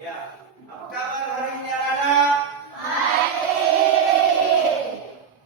Ya, apa kabar hari ini anak-anak?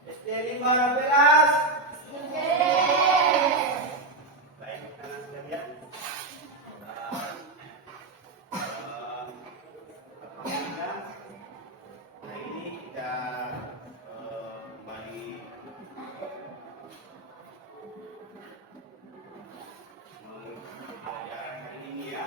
SD 5 belas. Baik, anak sekalian. Alhamdulillah, hari ini kita kembali pelajaran hari ini ya.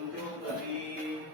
Untuk lebih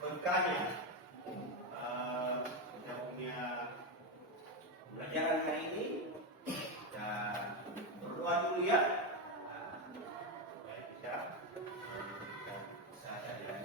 berkahnya kita punya pelajaran hari ini, kita berdoa dulu ya. Supaya kita bisa jadi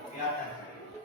kegiatan hari ini.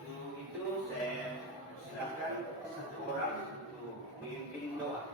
Untuk itu saya silakan satu orang untuk memimpin doa.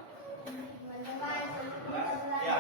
Ya.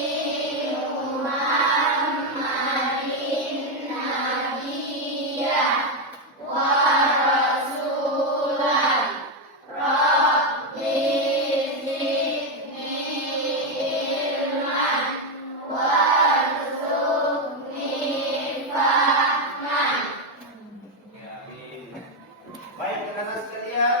Baik, anak-anak sekalian,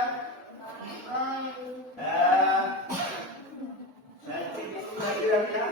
saya cek dulu hadirannya.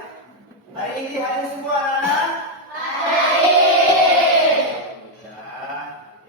Hari ini hadir semua anak-anak?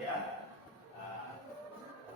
Ya.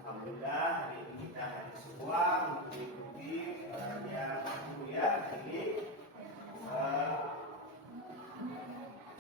Alhamdulillah, hari ini kita hadir semua untuk mengikuti yang kuliah ini.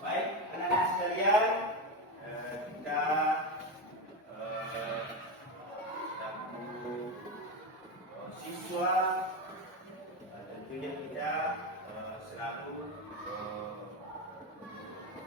Baik, anak-anak sekalian, kita siswa tentunya kita selalu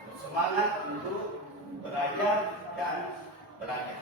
bersemangat untuk belajar dan belajar.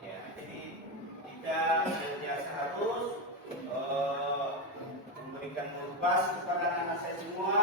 Ya, jadi kita senantiasa harus memberikan motivasi kepada anak-anak saya semua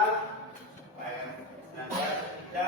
supaya senantiasa kita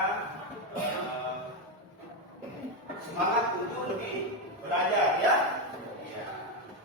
semangat untuk lebih belajar ya,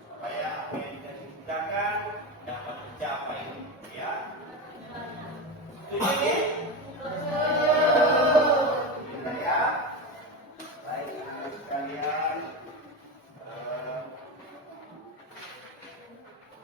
supaya apa yang kita ciptakan dapat tercapai ya. Setuju ya? Ya. Baik anak sekalian,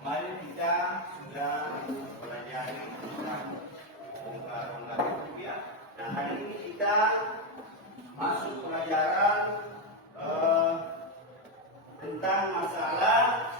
kemarin kita sudah belajar tentang rongga-rongga hidup ya. Nah hari ini kita masuk pelajaran tentang masalah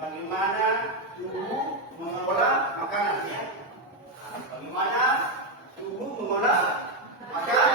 bagaimana tubuh mengolah makanan ya. Bagaimana tubuh mengolah makanan.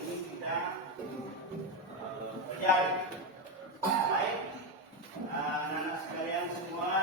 Ini kita pelajari. Baik, anak-anak sekalian semua,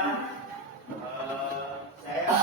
saya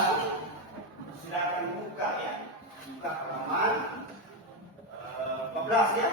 silakan buka ya. Buka halaman 14 ya.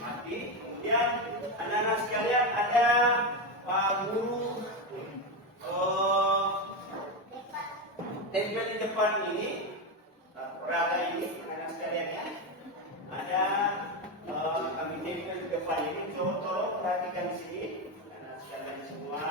Mati. Kemudian anak-anak sekalian ada Pak Guru tempel di depan ini, perada ini anak sekalian ya. Ada kami tempel di depan ini. Tolong perhatikan di sini anak sekalian semua.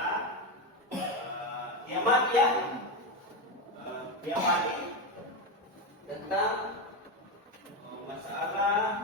Kiamat ya. Kiamat tentang masalah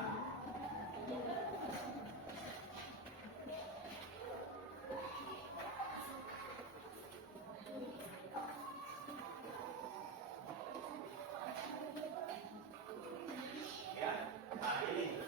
ya. Nah, ini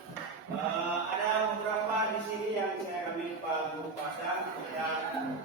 ada beberapa di sini yang saya ambil Pak Guru pasang dan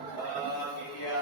media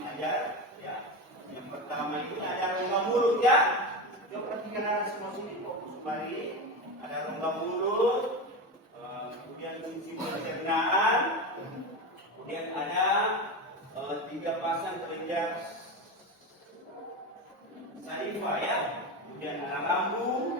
ajar ya. Yang pertama ini ada rongga mulut ya. Coba perhatikan anak semua sini, fokus kembali. Ada rongga mulut, kemudian sisi pencernaan, kemudian ada 3 pasang kelenjar saliva ya, kemudian ada lambung,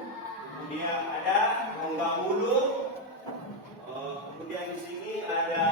kemudian ada rongga mulut, kemudian di sini ada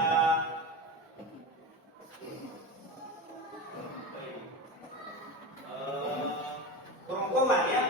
kerongkongan ya,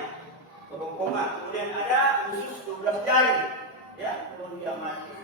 kerongkongan, kemudian ada usus 12 jari ya, kalau dia mati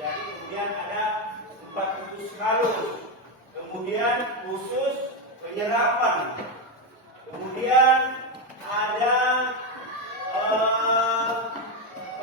jari, kemudian ada 4 usus halus, kemudian usus penyerapan, kemudian ada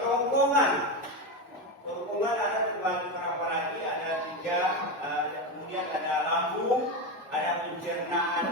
kerongkongan, kerongkongan ada berbagi berapa lagi, ada 3, kemudian ada lambung, ada pencernaan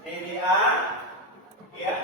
TDA ya,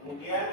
kemudian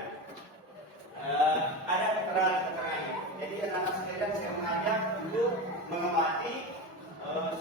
ada keterangan-keterangan. Jadi anak-anak sekalian saya mengajak untuk mengamati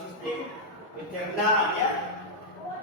sistem pencernaan ya,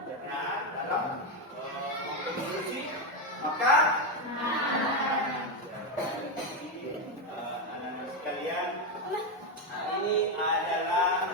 pencernaan dalam konsumsi. Maka anak-anak sekalian, ini adalah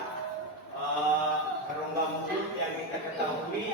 rongga mulut yang kita ketahui.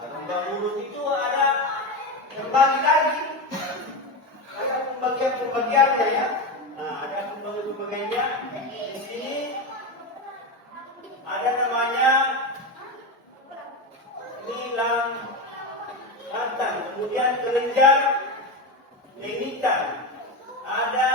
Rongga mulut itu ada terbagi lagi, ada pembagian-pembagiannya ya. Nah, ada pembagian-pembagiannya. Di sini ada namanya nilang batang, kemudian kelenjar lengitan, ada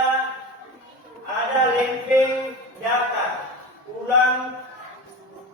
lempeng datar,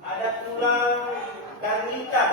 ada tulang langitan,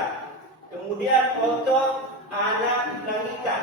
kemudian otot anak langitan,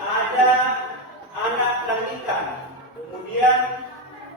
ada anak langitan, kemudian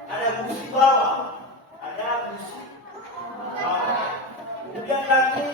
ada gusi bawah, kemudian lagi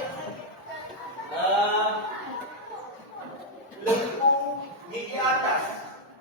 lengkung gigi atas,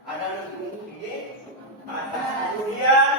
ada lengkung gigi atas, kemudian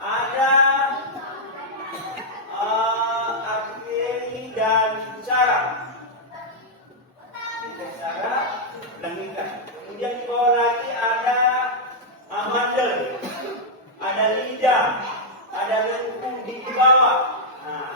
ada arteri dan saraf, langitan. Kemudian di bawah lagi ada amandel, ada lidah, ada lengkung gigi bawah. Nah,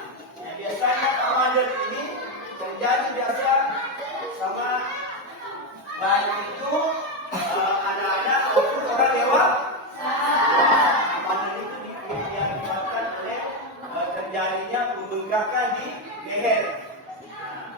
biasanya amandel ini terjadi biasa sama baik itu anak-anak maupun orang dewasa. Amandel itu diakibatkan oleh terjadinya pembengkakan di leher. Nah,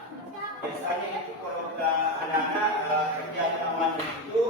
biasanya itu kalau anak-anak terjadi amandel itu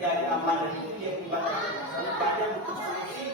diakibatkan sama badan fungsi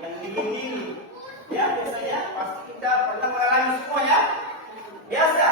yang dingin-dingin. Ya, biasanya pasti kita pernah mengalami semua ya. Biasa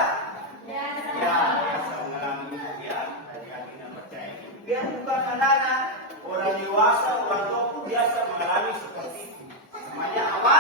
mengalami ya. Hati-hati dan percaya. Biar bukan anak-anak, orang dewasa, orang tua pun biasa mengalami seperti itu. Namanya apa?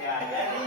Ya, jadi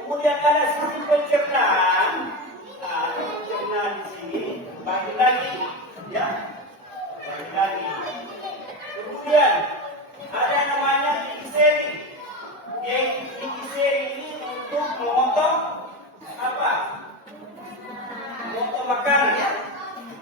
kemudian ada sistem pencernaan. Nah, pencernaan di sini bagi lagi, ya. Bagi lagi. Kemudian ada namanya gigi seri. Gigi seri ini untuk memotong apa? Memotong makanan ya.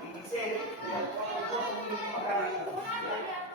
Gigi seri untuk makanan itu.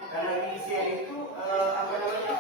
Karena gigi seri itu apa namanya?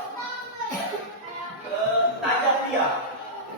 Tajam dia.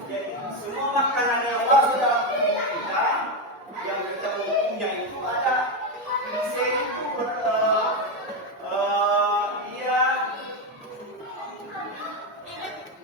Jadi semua makanan yang sudah kita yang kita punya itu ada gigi seri itu dia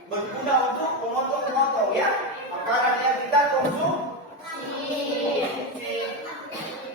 berguna untuk memotong-memotong ya makanan yang kita konsumsi.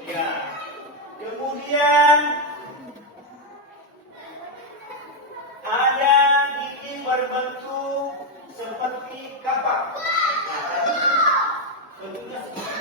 Ya. Kemudian ada gigi berbentuk seperti kapak. Nah, bentuknya seperti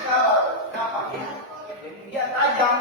kapak ya. Jadi dia tajam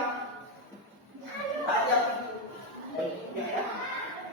bentuknya ya.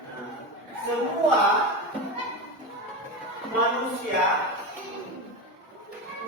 Nah, semua manusia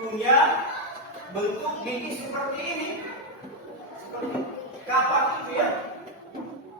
punya bentuk gigi seperti ini, seperti kapak itu ya.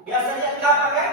Biasanya kapak kan?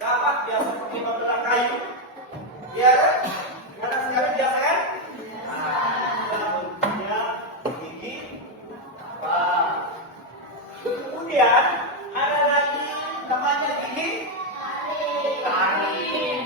Kapak biasa pakai babelan kayu. Ya, Anak-anak sekarang biasa kan? Bentuknya gigi apa? Kemudian ada lagi namanya gigi taring.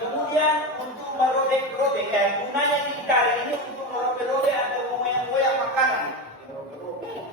Kemudian untuk merobek-robek, gunanya gigi taring ini untuk merobek-robek atau mengoyak-ngoyak makanan. Merobek-robek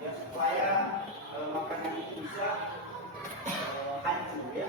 ya supaya makanan itu bisa hancur ya.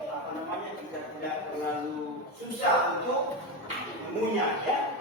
Apa namanya tidak terlalu susah untuk mengunyah ya.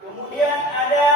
Kemudian ada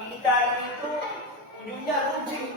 gigi taring itu ujungnya runcing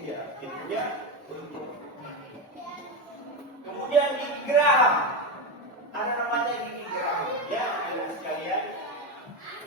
dia, ujungnya runcing. Kemudian gigi geraham, ada namanya gigi geraham ya anak sekalian.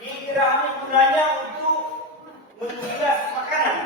Gigi geraham ini gunanya untuk menggilas makanan.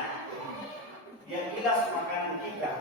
Dia gilas makanan kita.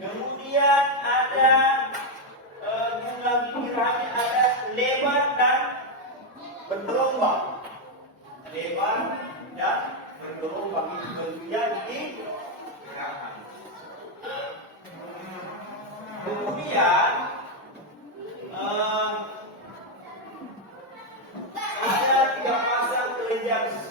Kemudian ada guna gigi geraham ada lebar dan bergelombang. Lebar dan bergelombang itu bentuknya gigi geraham. Kemudian ada 3 pasang kelenjar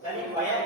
tadi Pak ya.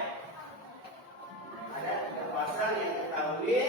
Ada 3 pasang yang ketahui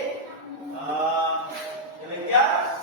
kelenjar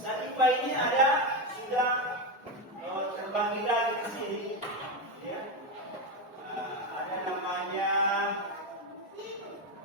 saliva ini ada sudah terbagi lagi di sini ya. Ada namanya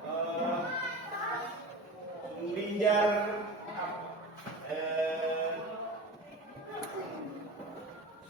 sumber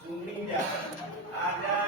sumber ada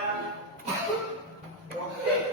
proses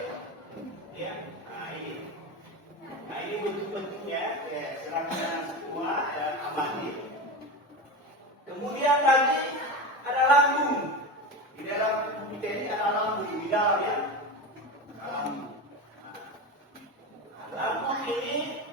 ya. Nah ini bentuk-bentuknya ya, serangga semua dan amati. Kemudian lagi ada lambung. Di dalam tubuh kita ini ada lambung di dalam ya. Lambung ini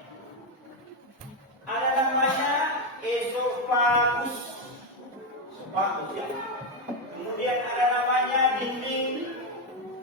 ada namanya esophagus ya. Kemudian ada namanya dinding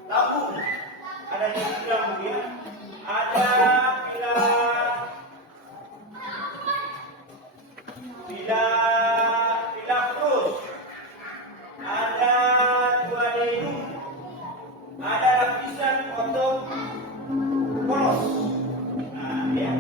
lambung. Ada dinding lambung ya. Ada pilar perut. Ada duodenum. Ada lapisan otot polos. Nah, ya.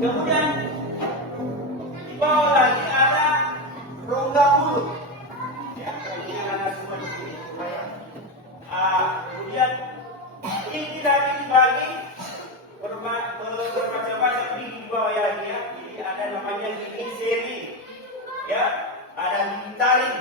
Kemudian di bawah lagi ada rongga mulut. Ya, ini ada semua di sini supaya. Kemudian ini lagi dibagi bermacam-macam gigi di bawah lagi ya. Jadi ada namanya gigi seri, ya. Ada gigi taring,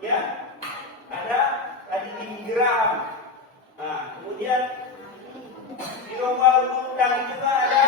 ya. Ada tadi gigi geraham. Nah, kemudian di rongga mulut lagi juga ada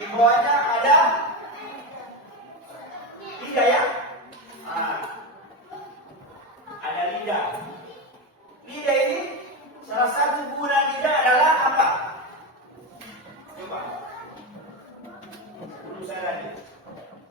di bawahnya ada lidah ya. Ada lidah. Lidah ini salah satu guna lidah adalah apa? Coba. Sebelum saya lagi.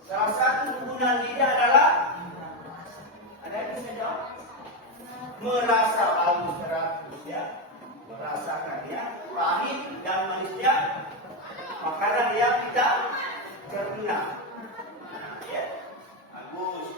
Salah satu guna lidah adalah ada yang bisa jawab? Merasa bau teratus ya. Merasakan ya. Pahit dan manisnya makanan yang kita cerna. Ya. Bagus.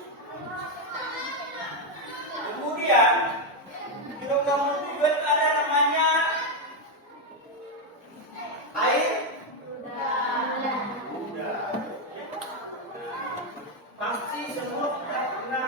Kemudian di rongga mulut juga ada namanya air udara. Pasti semua kita pernah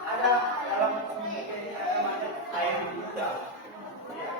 ada dalam tubuh ini ada namanya air udara. Ya.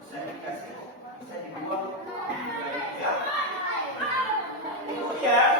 Bisa dikasih, bisa dibuang. Ya. Kemudian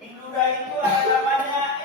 di ludah itu ada namanya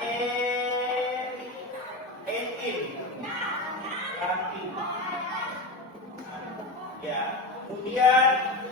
ya. Kemudian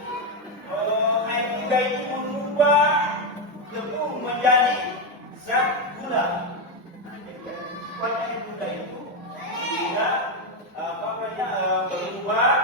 air ludah itu mengubah tepung menjadi zat gula. Supaya air ludah itu tidak berubah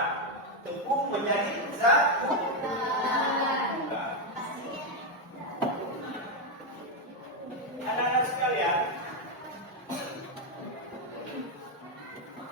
tepung menjadi zat gula. Anak-anak sekalian,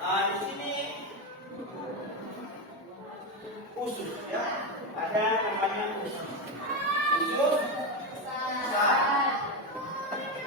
Di sini usus ya. Ada namanya usus. Usus besar.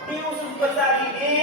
Di usus besar ini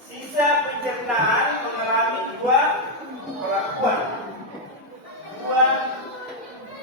sisa pencernaan mengalami dua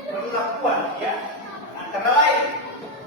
perlakuan ya, antara lain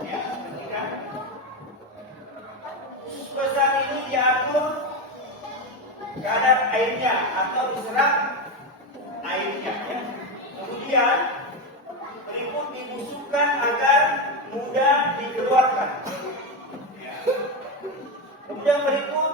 ya, ketika usus besar ini diatur kadar airnya atau diserap airnya ya. Kemudian berikut dibusukkan agar mudah dikeluarkan ya. Kemudian berikut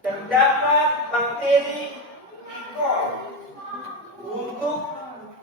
terdapat bakteri E. coli untuk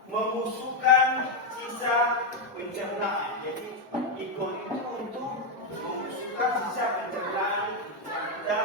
membusukkan sisa pencernaan. Jadi E. coli itu untuk membusukkan sisa pencernaan yang kita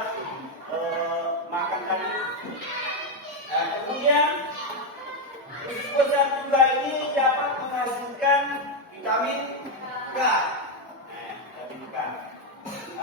makan tadi. Nah, kemudian usus besar juga ini dapat menghasilkan vitamin K. Vitamin K.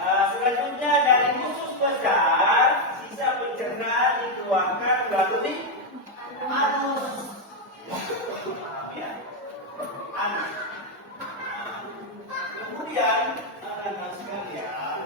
Selanjutnya dari usus besar sisa pencernaan dikeluarkan melalui anus. Ya, anus. Kemudian anak-anak sekalian,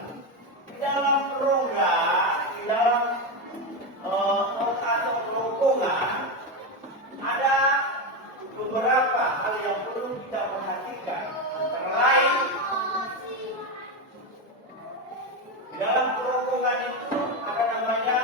di dalam rongga, di dalam otak atau kerongkongan ada beberapa hal yang perlu kita perhatikan. Antara lain, di dalam kerongkongan itu ada namanya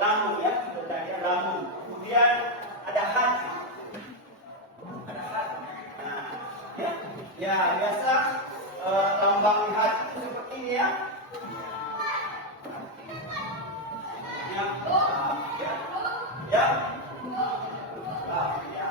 lambung ya, sebenarnya lambung. Kemudian ada hati. Ada hati. Nah, ya biasa lambang hati itu seperti ini ya. Ya,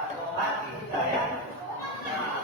atau hati kita ya. Nah,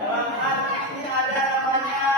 dalam hati ini ada namanya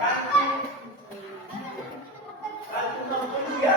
kantung bengkulu ya.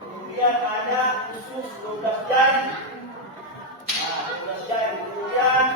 Kemudian ada usus 12 jari. Nah, 12 jari. Kemudian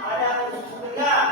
ada usus tengah.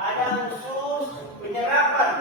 Ada usus penyerapan.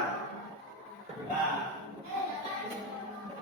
Nah,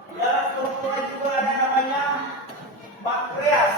di dalam kerongkongan juga ada namanya pankreas.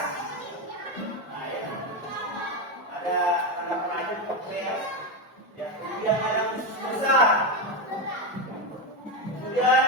Nah, ya. Ada anak-anaknya pankreas. Ya, kemudian ada usus besar. Kemudian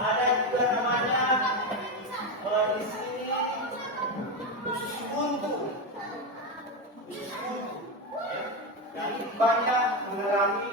ada juga namanya di sini usus buntu. Usus buntu. Ya. Yang banyak mengalami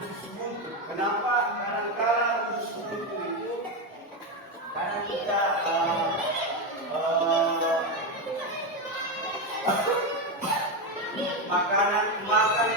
usus buntu. Kenapa? Kadang-kala usus buntu itu karena kita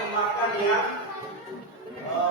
makan yang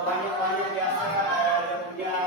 banyak biasa yang punya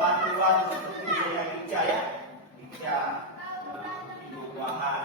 bantuan seperti misalnya gica ya, buah-buahan.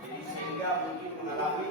Jadi sehingga mungkin mengalami.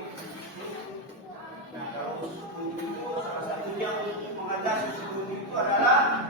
Nah, kalau usus buntu itu salah satunya untuk mengatasi usus buntu itu adalah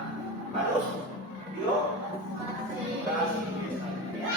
harus biokurasi biasanya.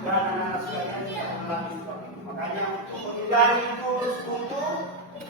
Dan anak-anak sekalian tidak mengalami seperti itu. Makanya untuk menghindari usus buntu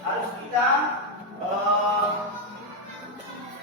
harus kita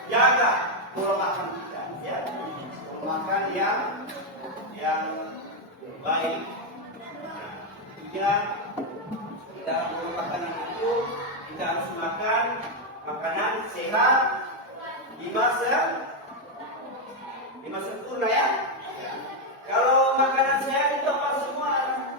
jaga pola makan kita, ya, pola makan yang baik. Kemudian dalam pola makanan itu kita harus makan makanan sehat, 5 sempurna ya. Kalau makanan sehat itu apa semua?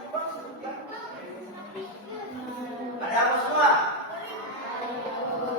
Coba sebutkan. Ada apa semua?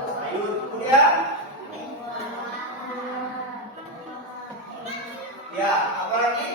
Sayur, kemudian ya, apa lagi?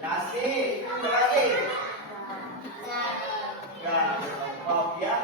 Nasi, apa lagi? Ya,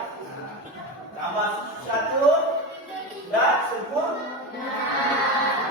tambah satu dan sempurna.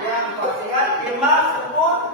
Yang sehat, 5 sempurna.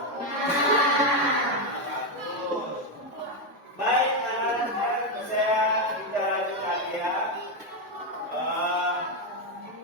Baik, anak-anak saya kita lanjutkan ya.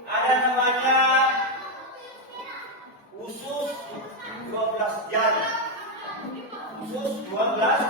Ada namanya usus 12 jari. Usus 12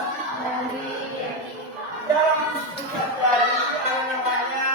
Dalam usus dari itu ada namanya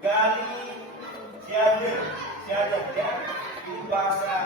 gali siader ya. Ini bahasa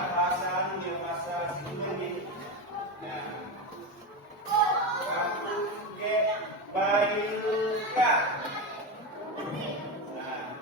Sunda ini. Nah, bailka. Nah,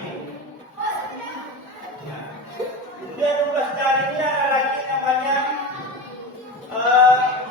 ini. Nah, kemudian tugas dari ini ada lagi namanya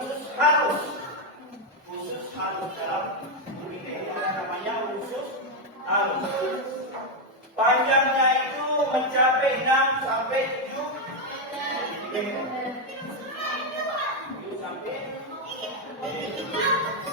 usus halus. Usus halus dalam ini ada namanya usus halus. Panjangnya itu mencapai 6 sampai 7 cm. 7 sampai 7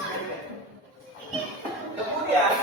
cm. Kemudian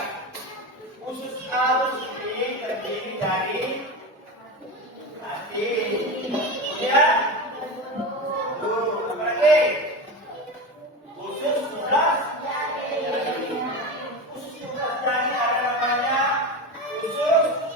usus halus ini terdiri dari hati. Kemudian apa lagi? Usus 12 jari. Usus 12 jari ada namanya usus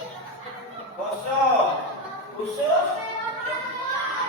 kosong, usus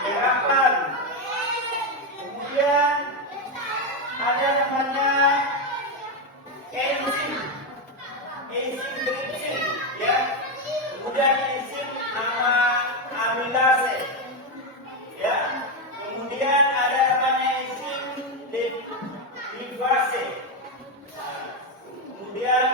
gerakan. Kemudian ada namanya enzim tripsin, ya. Kemudian enzim nama amilase, ya. Kemudian ada namanya enzim lipase. Kemudian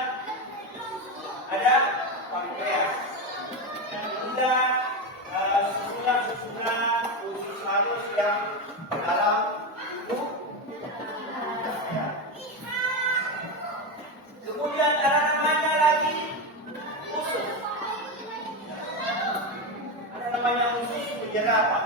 ada pankreas. Kemudian susunan usus halus yang dalam tubuh. Kemudian ada namanya lagi usus. Ada namanya usus penyerapan.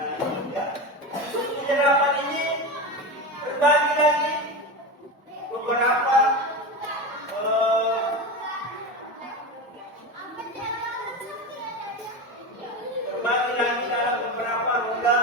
Nah, ya. Usus penyerapan ini berbagi lagi beberapa dalam beberapa rongga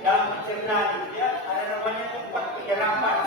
yang mencerna, ya. Ada namanya tempat penyerapan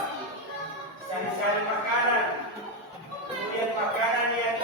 sari-sari makanan, kemudian makanan yang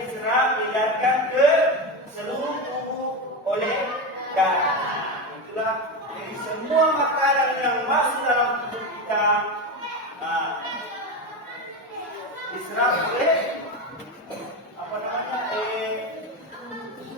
diserap, diedarkan ke seluruh tubuh oleh darah. Itulah jadi semua makanan yang masuk dalam tubuh kita diserap oleh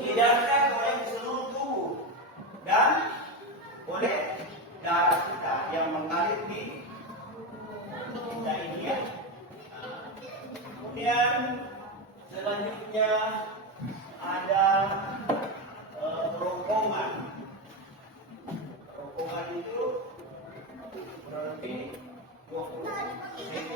diedarkan oleh seluruh tubuh dan oleh darah kita yang mengalir di kita ini, ya. Kemudian selanjutnya ada kerongkongan. Kerongkongan itu berarti 20 cm.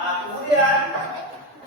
Kemudian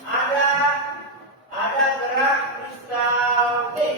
ada gerak peristaltik.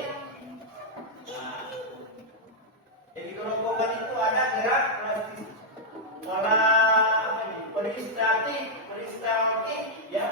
Jadi kerongkongan itu ada gerak peristaltik, ya.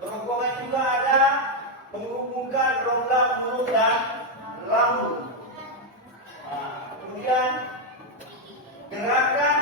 Kerongkongan juga ada menghubungkan rongga mulut dan lambung. Kemudian gerakan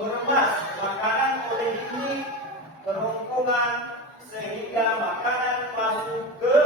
meremas makanan oleh ini kerongkongan sehingga makanan masuk ke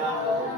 lambung.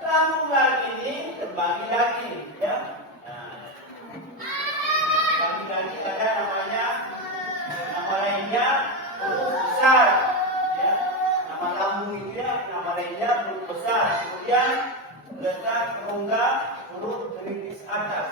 Lambung lagi ini terbagi lagi, ya. Terbagi lagi ada namanya nama lainnya perut besar, ya. Nama lambung itu, ya, nama lainnya perut besar. Kemudian letak rongga perut geritis atas.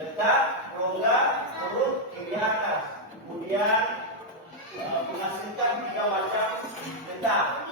Letak rongga perut kiri atas. Kemudian menghasilkan 3 macam letak.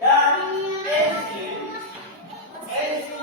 Dan enzim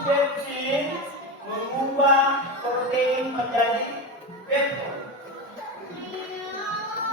pepsin mengubah protein menjadi peptid.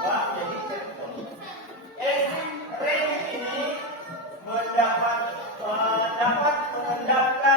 Jadi peptid. Enzim renin ini dapat mengendapkan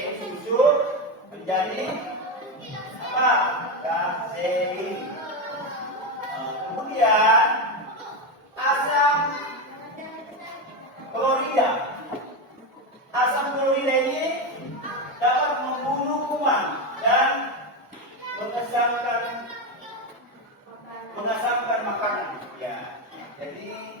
mengasamkan makanan. Ya, jadi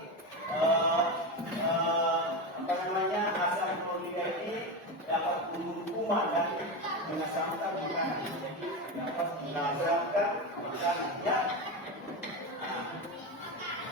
apa namanya, asam klorida ini dapat membunuh dan mengasamkan makanan. Jadi dapat mengasamkan makanan. Ya.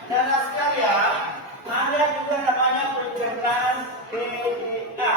Dan sekalian, ada juga namanya pencernaan TDA.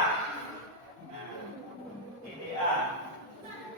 TDA.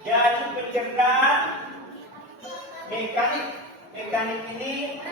Jadi pencernaan mekanik ini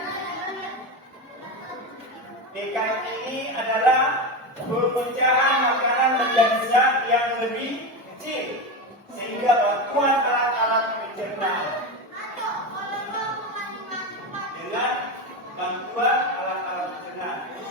adalah pemecahan makanan menjadi zat yang lebih kecil sehingga bantuan alat-alat pencernaan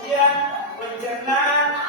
kemudian pencernaan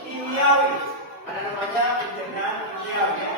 kimiawi, ada namanya pencernaan kimiawi.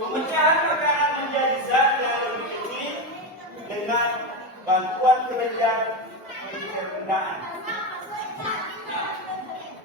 Pemecahan makanan menjadi zat yang lebih kecil dengan bantuan kelenjar pencernaan.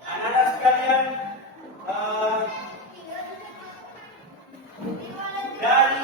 Anak-anak sekalian, dari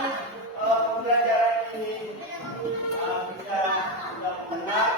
pembelajaran ini kita sudah mengenal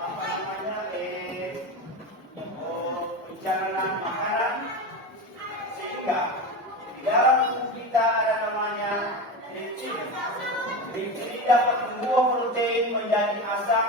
apa namanya pencernaan makanan, sehingga di dalam tubuh kita ada namanya lectin. Lectin ini dapat mengubah protein menjadi asam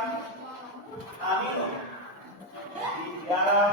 amino. Di dalam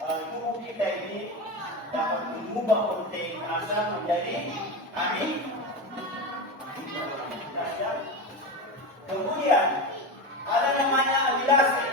tubuh kita ini dapat mengubah protein asam menjadi amino. Kemudian ada namanya amilase.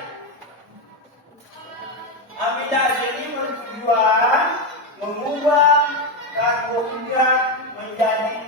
Amilase ini bertujuan mengubah karbohidrat menjadi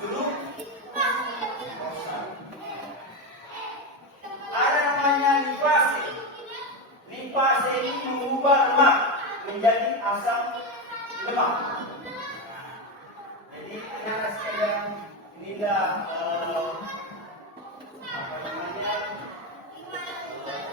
glukosa. Ada namanya lipase. Lipase ini mengubah lemak menjadi asam lemak. Jadi anak sekalian, inilah apa namanya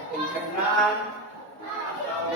pencernaan atau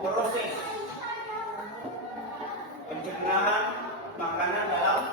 proses pencernaan makanan dalam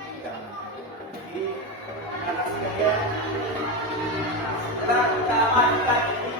kita. Jadi anak sekalian, setelah kita amalkan ini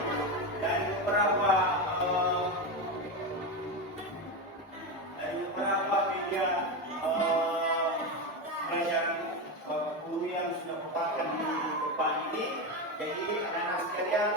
dari beberapa media pelajaran guru yang sudah berpakat di depan ini. Jadi anak-anak sekalian,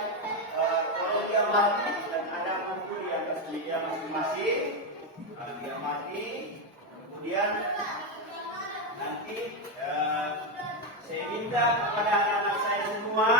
kalau dia mati dan ada buku di atas meja masing-masing, dia mati, kemudian nanti saya minta kepada anak-anak saya semua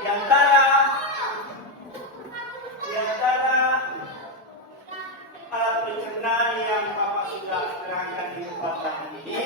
di antara alat pencernaan yang Bapak sudah terangkan di tempat ini,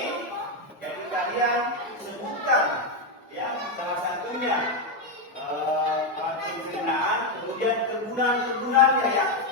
jadi kalian sebutkan ya salah satunya alat pencernaan, kemudian kegunaannya ya.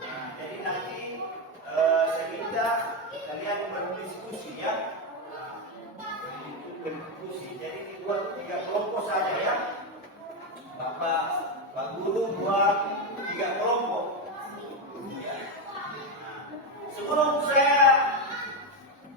Nah, jadi nanti saya minta kalian berdiskusi ya. Berdiskusi. Jadi dibuat 3 kelompok saja ya. Pak Guru buat 3 kelompok. Ya. Sebelum saya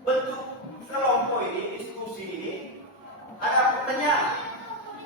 bentuk kelompok ini, diskusi ini, ada pertanyaan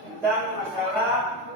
tentang masalah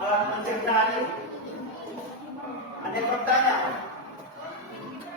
alat pencernaan ini. Ada pertanyaan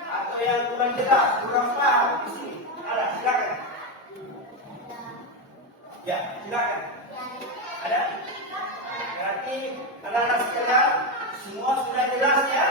atau yang kurang jelas, kurang paham di sini? Ada, silakan. Ya, silakan. Ada? Berarti anak-anak sekalian semua sudah jelas ya.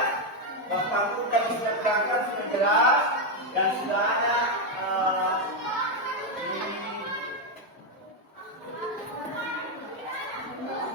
Bapak Guru tadi sudah terangkan, sudah jelas, dan sudah ada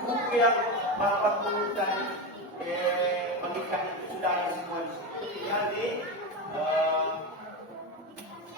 buku yang Bapak Guru tadi bagikan itu sudah ada semua di situ. Tinggal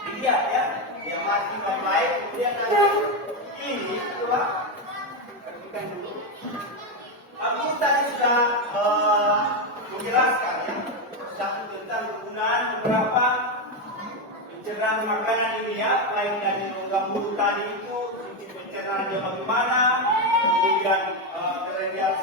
dilihat ya, dia mati baik-baik, kemudian nanti ini coba perhatikan dulu. Aku tadi sudah menjelaskan ya satu tentang penggunaan beberapa pencernaan makanan ini ya, baik dari logam mulut tadi itu fungsi pencernaannya bagaimana, kemudian kelenjar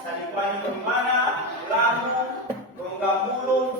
saliva bagaimana, lambung, rongga mulut,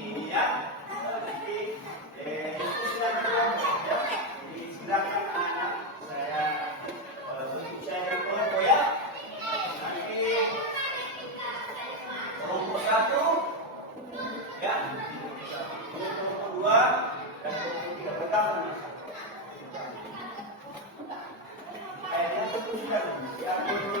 diskusikan, diatur,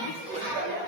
diskusikan ya.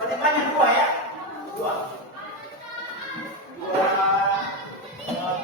Pertimbangannya dua ya, dua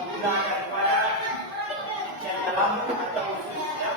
gunanya kepada yang dalam atau khusus ya.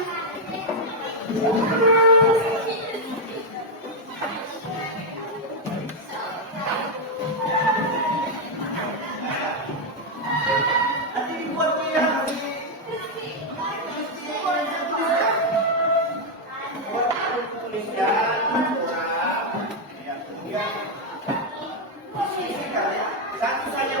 Satu saja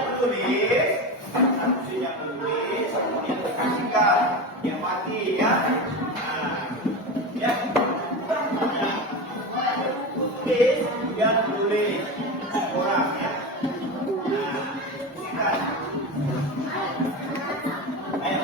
menulis, kemudian terkasihkan, yang mati ya. Nah, ya, tulis, kemudian menulis orang ya. Nah, sikat. Ayo,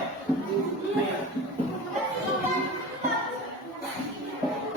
ayo.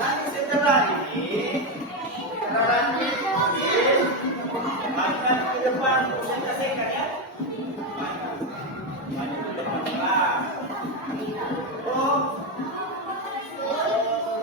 Nanti setelah ini, maka ke depan presentasikan ya. Maju ke depan kelas. Oh,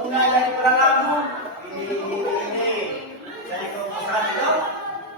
mulai dari lagu ini. Saya kelompok satu.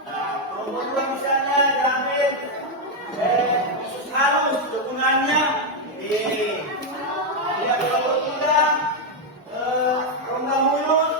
Nah, kelompok dua misalnya diambil khusus halus dukungannya ini. Dia kelompok tiga rongga mulut.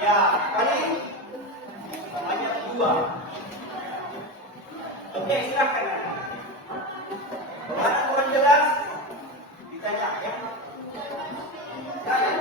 Ya, kali banyak dua. Oke, silakan. Kalau ada kurang jelas, ditanya ya. Tanya.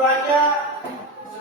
Kemudian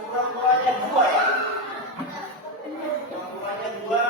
sekurang-kurangnya dua ya. Sekurang-kurangnya dua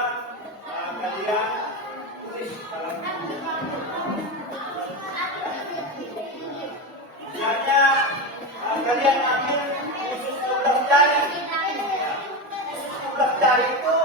kalian tulis dalam buku. Misalnya kalian ambil khusus 12 jari. Khusus 12 jari itu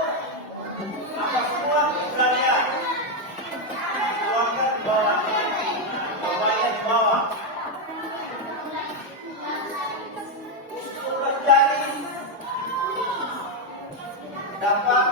maka semua ukurannya dituangkan di bawah. Bawahnya di bawah. Jari dapat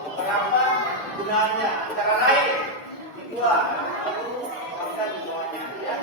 beberapa gunanya antara lain dua akan di bawahnya ya.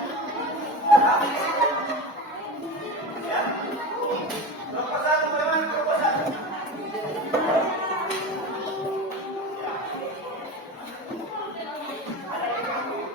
Ya. Nomor satu bagaimana nomor satu? Ya. Ada yang kamu?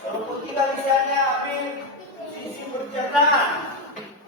Kelompok tiga misalnya ambil sistem pencernaan.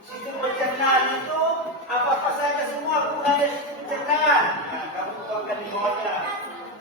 Sistem pencernaan itu apa-apa saja semua gunanya sistem pencernaan. Nah, kamu tuangkan di bawahnya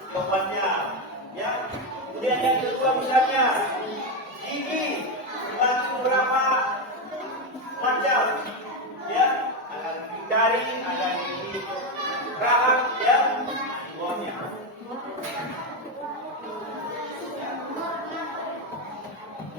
jawabannya. Ya. Kemudian yang kedua misalnya gigi membantu berapa macam? Ya, ada gigi taring, ada gigi rahang, ya, di bawahnya.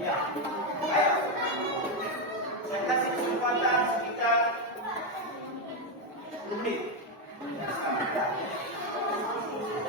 Ya, ayo. Saya kasih kesempatan sekitar 10 menit.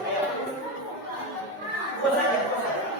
Ayo. Buat saja, buat saja.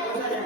Buat saja.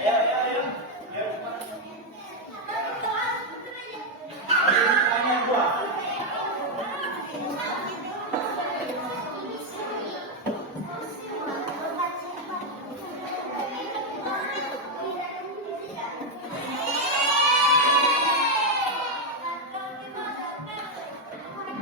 Ayo, ayo, ayo. Ayo. Pertanyaan dua.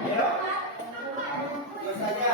Ayo. Buat saja.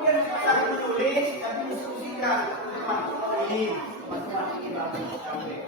Biar kita menulis tapi diskusikan teman-teman ini. Teman-teman ini bagus sampai.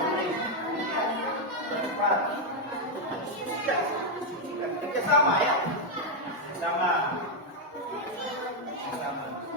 Menulis. Cepat. Diskusikan. Kerjasama ya. Sama.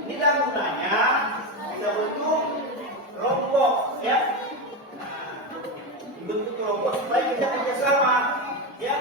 Inilah gunanya kita bentuk kelompok ya. Nah, dibentuk kelompok supaya kita kerjasama ya.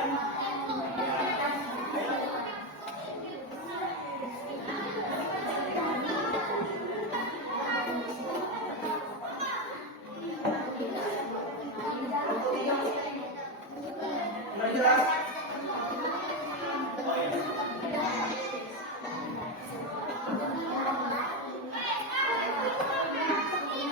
Sudah jelas? Oh, ya.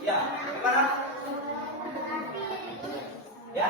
Ya, gimana? Ya?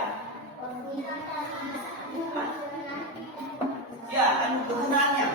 Ya, kan kegunaannya.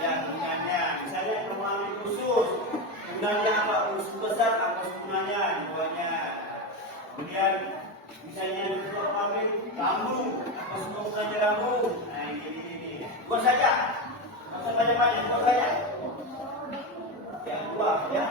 Ya, kegunaannya. Misalnya pemahaman khusus. Gunanya apa? Khusus besar apa gunanya? Di bawahnya. Kemudian misalnya untuk pemahaman lambung. Apa semua gunanya lambung? Nah, ini. Buat saja. Masa banyak-banyak. Buat saja. Yang dua, ya.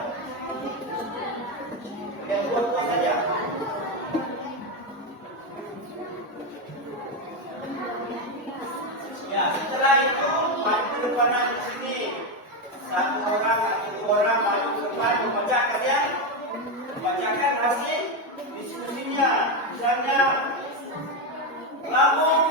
Yang dua buat saja. Ya, setelah itu maju ke depan di sini. Satu orang atau dua orang maju ke depan membacakan ya. Membacakan hasil diskusinya. Misalnya lambung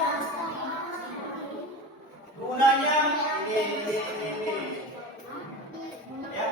gunanya ini. Ya.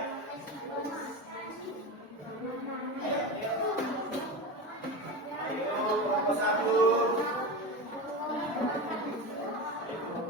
Ayo, kelompok satu.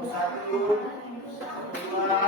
Satu, dua,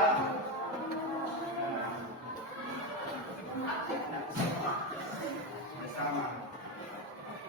sama.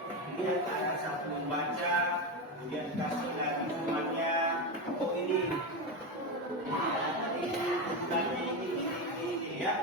Kemudian ada satu membaca, kemudian kasih lagi semuanya. Oh ini ya.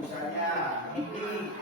Misalnya ini,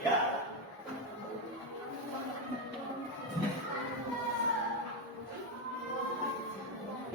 ya.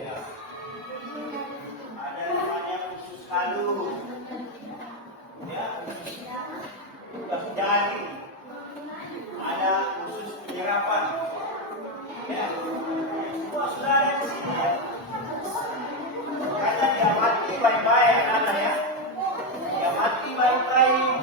Ya. Ada namanya usus halus. Ya. Usus jari. Ada usus penyerapan. Ya. Semua sudah ada di sini ya. Makanya diamati baik-baik anak ya. Diamati baik-baik.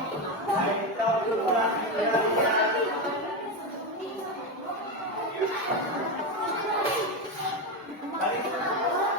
Saya tahu berulang sebenarnya.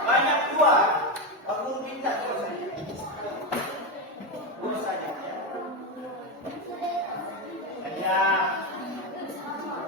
Banyak dua, aku minta dua saja. Dua saja ya. Hanya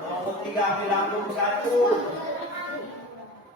nomor 3 ambil lambung 1.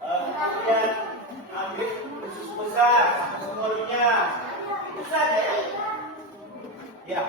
Kemudian ambil usus besar sama semuanya. Itu saja ya. Ya.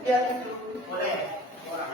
lihat itu boleh orang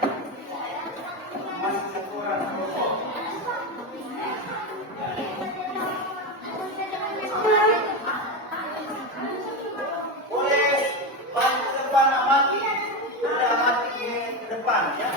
masih satu orang rokok. Boleh balik ke depan amati, ada amati ke depan ya.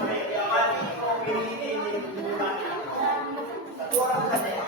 Boleh diamati mobil ini satu orang saja.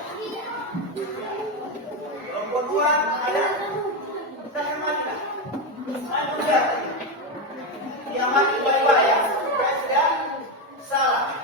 Kelompok dua ada, saya mati lah. Saya lihat. Yang mati baik-baik ya, saya sudah salah.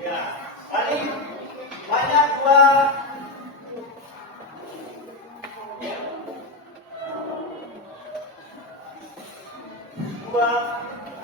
Ya, paling banyak dua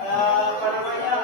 apa namanya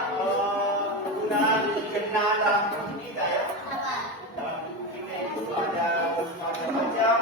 penggunaan kena dalam tubuh kita ya. Dalam tubuh kita itu ada macam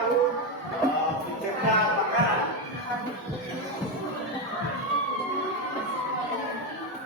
pencerna makanan.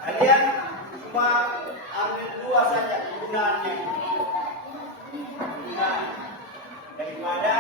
Kalian cuma ambil dua saja penggunaannya. Penggunaan daripada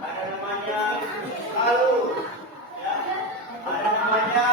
ada namanya kalung. Ada namanya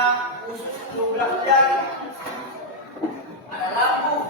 usus 12 jari, ada lambung,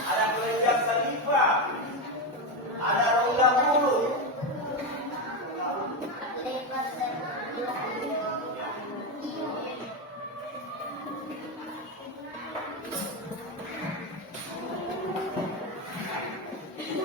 ada kelenjar saliva, ada rongga mulut.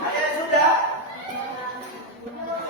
Ada sudah?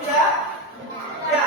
Sudah? Ya.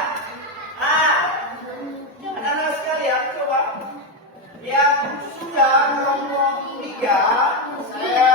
Anak-anak sekalian, coba yang sudah kelompok 3, saya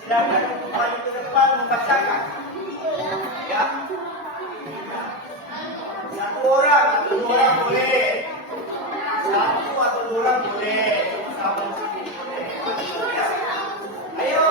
silakan kembali ke depan membacakan. Ya, satu orang atau dua orang boleh, satu atau dua orang boleh, sama sendiri boleh. Ya. Ayo,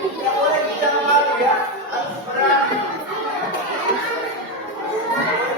tidak boleh kita malu ya, harus berani.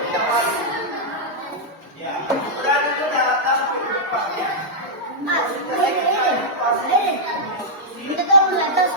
Tidak malu. Ya, berani itu dalam tampil ke depan ya. Kita tahu atas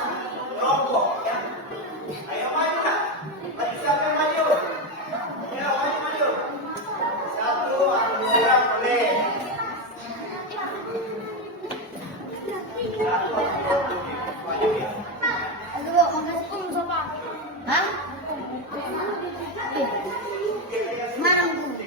kelompok ya. Ayo maju lah. Maju siapa yang maju? Ayo maju. Satu atau dua orang boleh. Satu atau dua orang boleh. Maju ya. Aduh, makasih om sopa. Hah? Mana buku?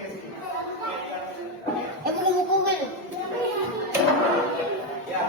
Buku-buku gitu. Ya.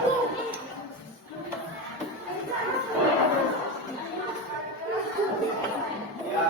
Ya.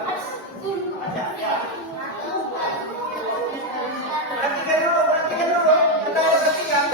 Baca ya. Perhatikan dulu. Kita perhatikan.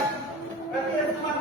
Perhatikan teman.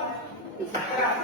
Sekarang.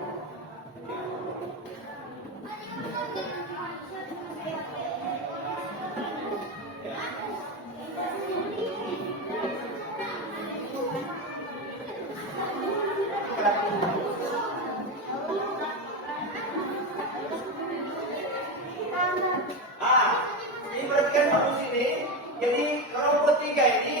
Ini perhatikan dulu sini. Jadi kelompok 3 ini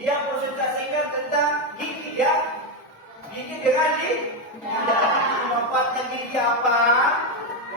dia presentasikan tentang gigi ya. Gigi dengan manfaatnya gigi apa?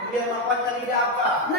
Kemudian manfaatnya lidah apa?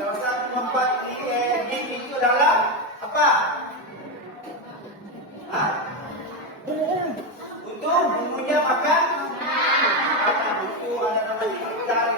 Salah satu manfaat gigi itu adalah apa? Untuk bumbunya makan. Itu ada namanya ikan,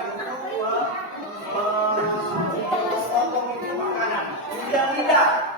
potong itu makanan. Kemudian lidah.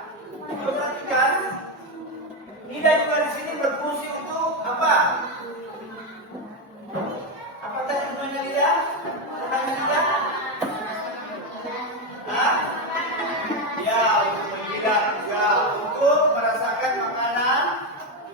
Perhatikan, lidah juga di sini berfungsi untuk apa? Apa tadi namanya lidah? Namanya lidah? Ya, untuk lidah juga untuk merasakan makanan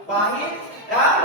pahit dan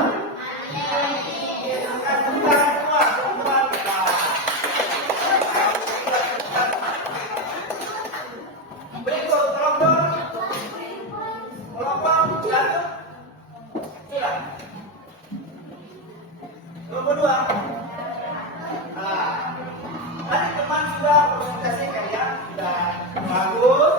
sudah presentasikan ya, sudah bagus.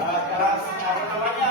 Dalam apa namanya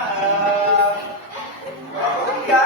tiga,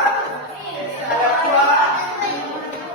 jadi ada dua,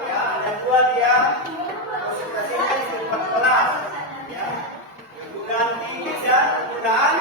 ya ada dua dia presentasikan di depan kelas, ya. Penggunaan gigi dan penggunaan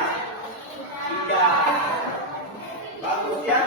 lidah. Bagus ya.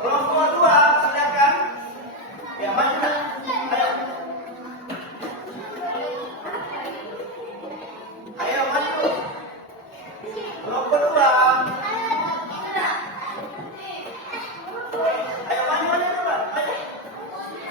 Kelompok dua silakan. Ya maju. Ayo. Ayo maju. Kelompok dua. Ayo maju maju coba. Maju.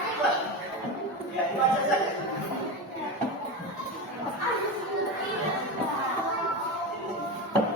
Coba. Ya dibaca saja.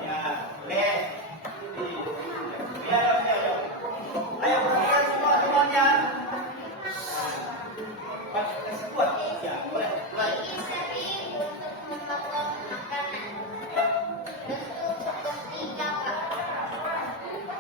Ya, boleh. Ya, ya, ya. Ayo perhatikan semua temannya. Baca sebuah. Ya, boleh. Mulai. Gigi sering untuk memotong makanan. Bentuk seperti kakak.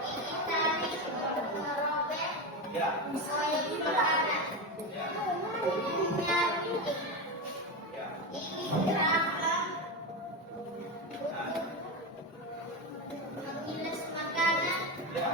Gigi tarik untuk merobek Ya. soil makanan. Ya. Giginya ringkih. Ya. Gigi geraham Nah, mengiris makanan ya.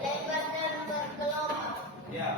lebar dan bergelombang. Ya.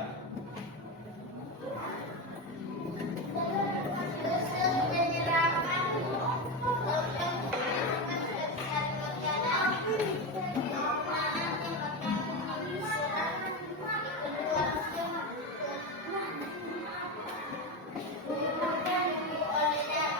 Usus penyerapan logam kebesaran makanan. Penggunaan makanan diserap di kedua sumber. Oleh darah.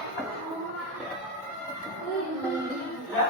Ya.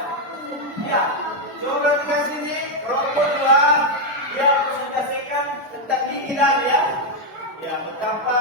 Ya. Coba perhatikan sini, kelompok dua dia presentasikan tentang gigi lagi ya. Ya, betapa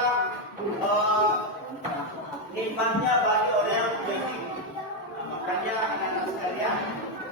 nikmatnya bagi orang yang punya gigi. Nah, makanya anak-anak sekalian,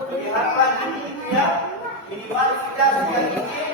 pelihara gigi itu ya, minimal kita sikat gigi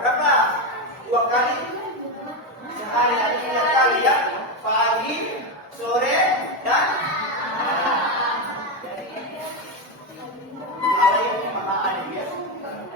berapa? 2 kali sehari, ada 3 kali ya, pagi, sore, dan hal ini mahal ya.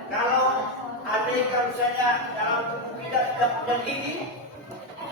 Kalau andai misalnya dalam tubuh kita tidak punya gigi,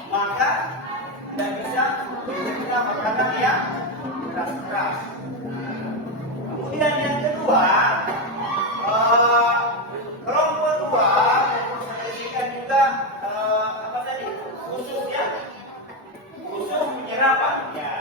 maka tidak bisa mencerna makanan yang keras-keras. Kemudian yang kedua, kelompok dua mempresentasikan juga apa tadi? Usus ya, usus penyerapan ya.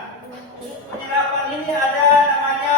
Usus penyerapan ini ada namanya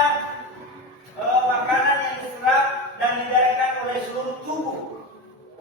makanan yang diserap dan didarikan oleh seluruh tubuh,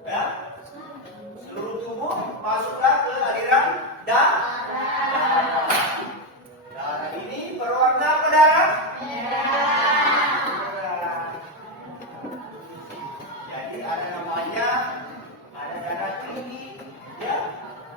ya. Seluruh tubuh masuklah ke aliran darah. Darah ini berwarna apa darah? Merah. Jadi ada namanya, ada darah tinggi, ya.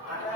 Ada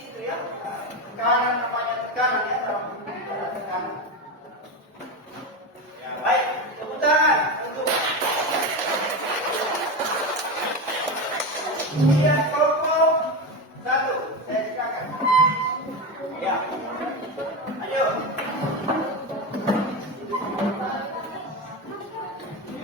itu ya, tekanan namanya tekanan ya, darah tekanan. Ya, baik, tepuk tangan untuk kemudian kelompok satu, saya silakan. Ya, ayo.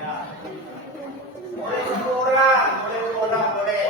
Ya, boleh satu orang, boleh.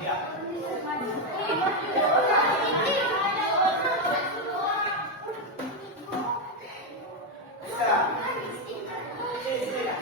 Ya. Bisa. Sini.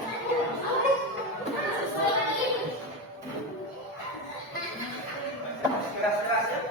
Keras-keras ya.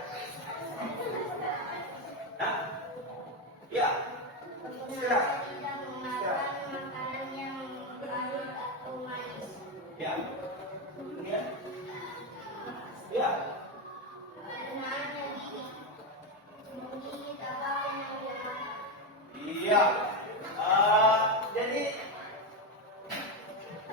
Nah, ya. Keras. Tidak memakan makanan yang mengandung atau manis. Ya. Kemudian. Ya. Penggunaannya gigi. Menggigit apapun yang dimakan. Iya. Jadi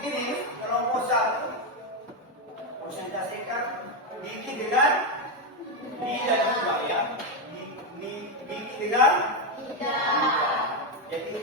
ini kelompok satu presentasikan gigi dengan lidah juga ya. Gigi dengan lidah. Jadi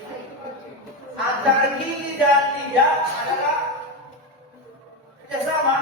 antara gigi dan lidah adalah kerjasama.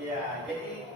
Ya, jadi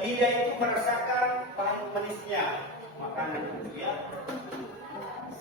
lidah itu merasakan pahit manisnya makanan itu ya.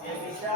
Dia bisa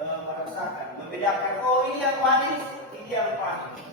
merasakan, membedakan, oh ini yang manis, ini yang pahit.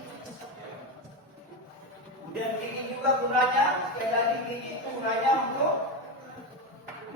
Kemudian gigi juga gunanya, sekali lagi gigi itu gunanya untuk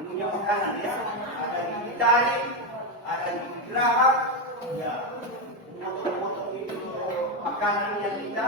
punya makanan ya. Ada gigi tarik, ada gigi gerahak, ya. Potong-potong itu makanan yang kita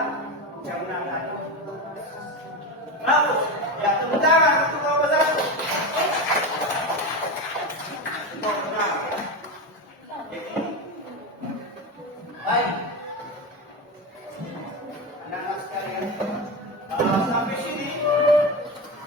jangan tadi. Lalu, ya tepuk tangan untuk Bapak satu. Jadi, baik. Anak-anak sekalian,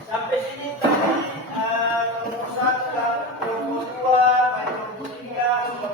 sampai sini tadi nomor 1, nomor 2, nomor 3, nomor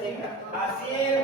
3 hasil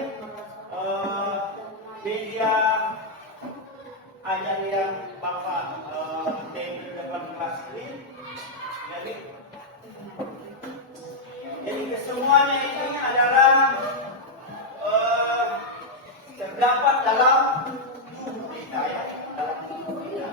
media ayat yang Bapak tempel depan kelas ini. Jadi kesemuanya ini adalah terdapat dalam tubuh kita ya, dalam tubuh kita.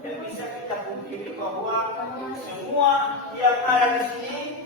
Dan bisa kita pungkiri bahwa semua yang ada di sini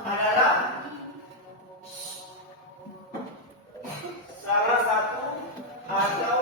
adalah salah satu atau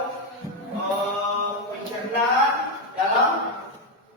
pencernaan dalam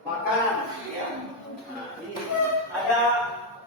makanan ya. Ini ada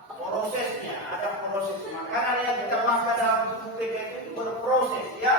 prosesnya, ada proses makanan yang kita makan dalam tubuh kita itu berproses ya.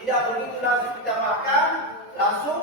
Tidak begitu langsung kita makan langsung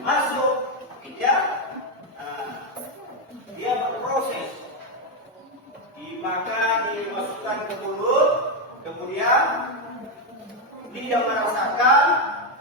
masuk ya. Dia berproses, dimakan, dimasukkan ke mulut, kemudian lidah merasakan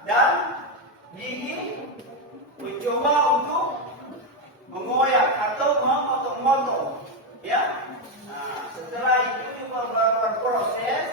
dan gigi mencoba untuk mengoyak atau memotong-motong ya. Setelah itu berproses,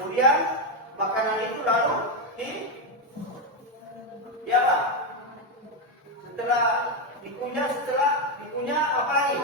kemudian makanan itu lalu Pak? Setelah dikunyah apa lagi?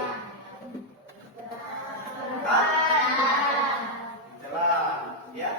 Telan ya,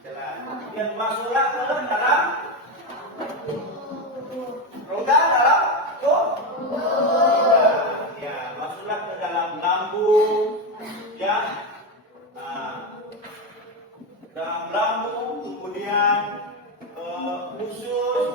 telan. Kemudian masuklah ke dalam rongga dalam ya, masuklah ke dalam lambung ya. Dalam lambung, kemudian usus,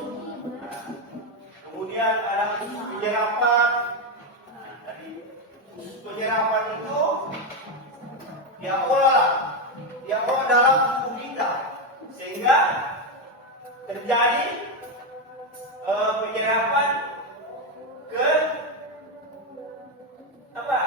kemudian ada usus penyerapan. Tadi usus penyerapan itu dia olah dalam tubuh kita sehingga terjadi penyerapan ke apa?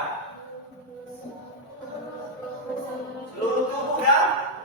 Seluruh tubuh dan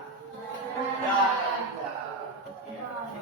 ya.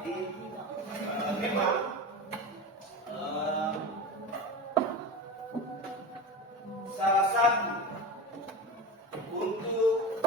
Jadi memang salah satu untuk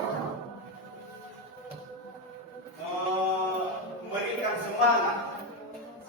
memberikan semangat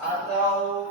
atau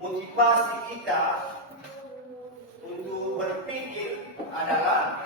motivasi kita untuk berpikir adalah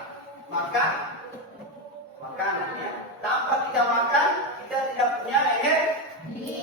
makanan ya. Tanpa kita makan, kita tidak punya energi.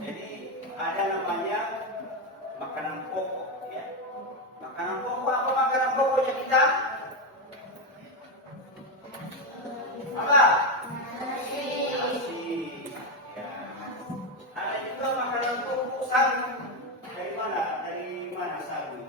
Jadi ada namanya makanan pokok ya. Makanan pokok apa makanan pokoknya kita? Apa? Nasi. Ya. Ada juga makanan pokok sagu. Dari mana sagu?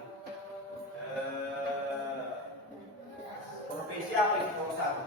Profesi apa itu pokok sagu?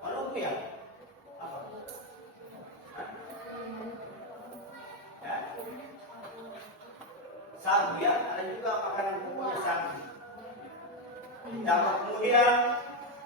Maluku ya? Apa? Ya. Sagu ya, ada juga makanan pokoknya sagu. Dan kemudian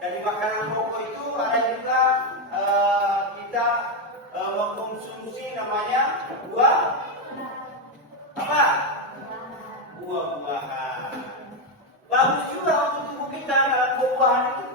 dari makanan pokok itu ada juga kita mengkonsumsi namanya buah-buahan. Bagus juga untuk tubuh kita dalam buah-buahan itu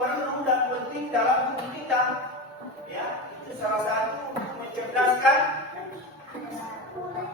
perlu dan penting dalam tubuh kita. Ya, itu salah satu mencerdaskan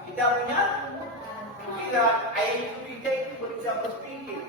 kita punya pikiran, IQ kita itu bisa berpikir,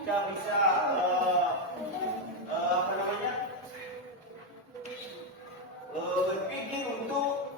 kita bisa berpikir untuk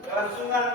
kelangsungan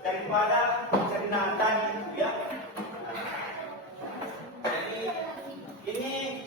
daripada pencernaan tadi ya. Jadi ini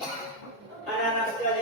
anak-anak sekalian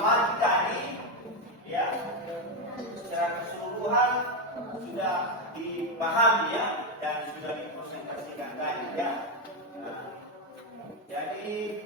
amati tadi, ya, secara keseluruhan sudah dipahami ya dan sudah dipresentasikan tadi ya. Nah, jadi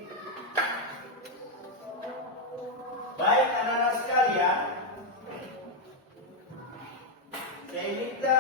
baik anak-anak sekalian, saya minta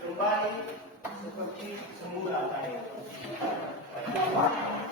kembali seperti semula tadi. Itulah hari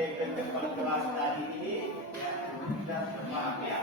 di depan kelas tadi ini ya, kita sudah paham ya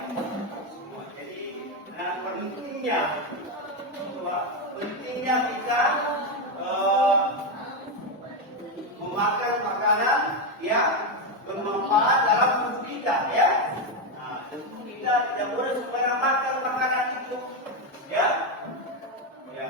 semua. Jadi pentingnya kita memakan makanan yang bermanfaat dalam tubuh kita ya. Nah, tentu kita tidak boleh sembarang makan makanan itu ya. Ya,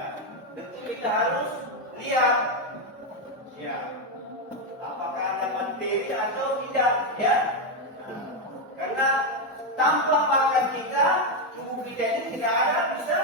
tentu kita harus lihat ya apakah ada bakteri atau tidak ya. Nah, karena tanpa makan kita tubuh kita ini tidak ada bisa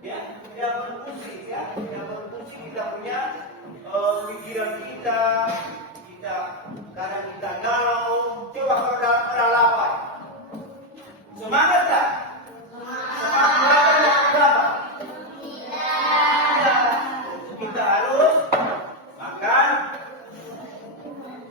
ya tidak berfungsi ya, tidak berfungsi. Kita punya pikiran kita kadang kita galau. Coba kalau ada lapar semangat tak? Semangat berapa? Tidak. Kita harus makan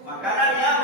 makanan yang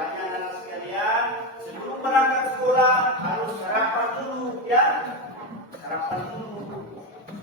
Hanya anak sekalian, sebelum berangkat sekolah harus sarapan dulu ya. Sarapan dulu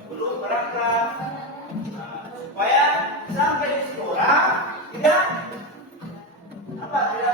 sebelum berangkat. Nah, supaya sampai di sekolah tidak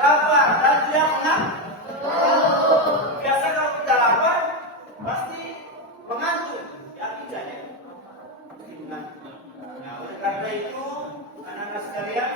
lapar dan tidak mengantuk. Biasa kalau kita lapar pasti mengantuk. Yakin saja. Nah, oleh karena itu anak-anak sekalian,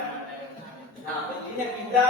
pentingnya kita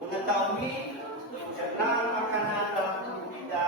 mengetahui pencernaan makanan dalam tubuh kita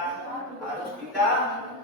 harus kita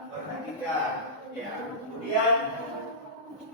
perhatikan. Ya, kemudian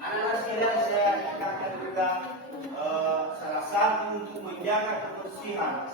anak-anak sekalian saya ingatkan juga salah satu untuk menjaga kebersihan,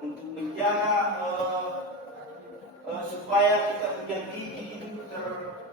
untuk menjaga supaya kita punya gigi itu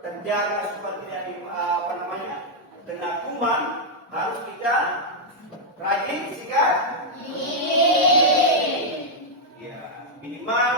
terjaga supaya tidak kena kuman, harus kita rajin sikat gigi. Ya, minimal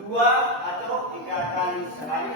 2 atau 3 kali sehari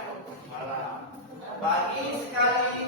malam. Pagi sekali,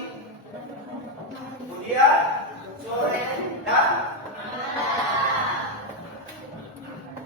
kemudian sore dan malam.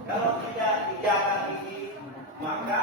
Kalau tidak dijaga gigi, maka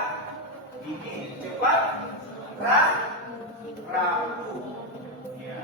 gigi cepat rapuh. Ya.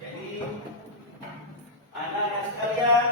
Jadi anak-anak sekalian,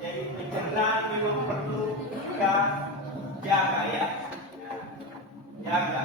jadi pencernaan memang perlu kita jaga ya. Jaga.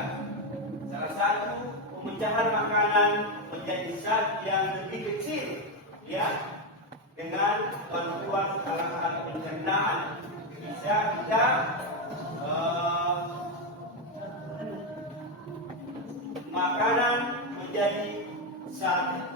Salah satu pemecahan makanan menjadi zat yang lebih kecil ya, dengan bantuan alat-alat pencernaan bisa kita makanan menjadi zat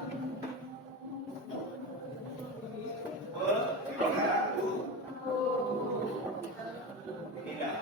tidak.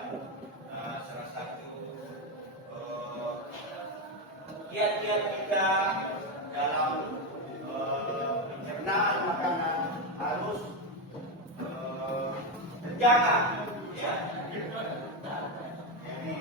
Salah satu kiat-kiat kita dalam pencernaan makanan harus terjaga ya. Jadi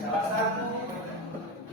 salah satu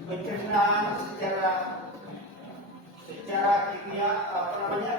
pencernaan secara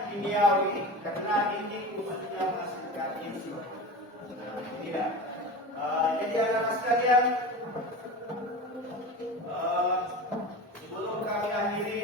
kimiawi, karena ini khususnya menghasilkan enzim. Tidak. Jadi anak-anak sekalian, sebelum kami akhiri,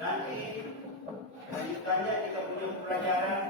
nanti lanjutannya kita punya pelajaran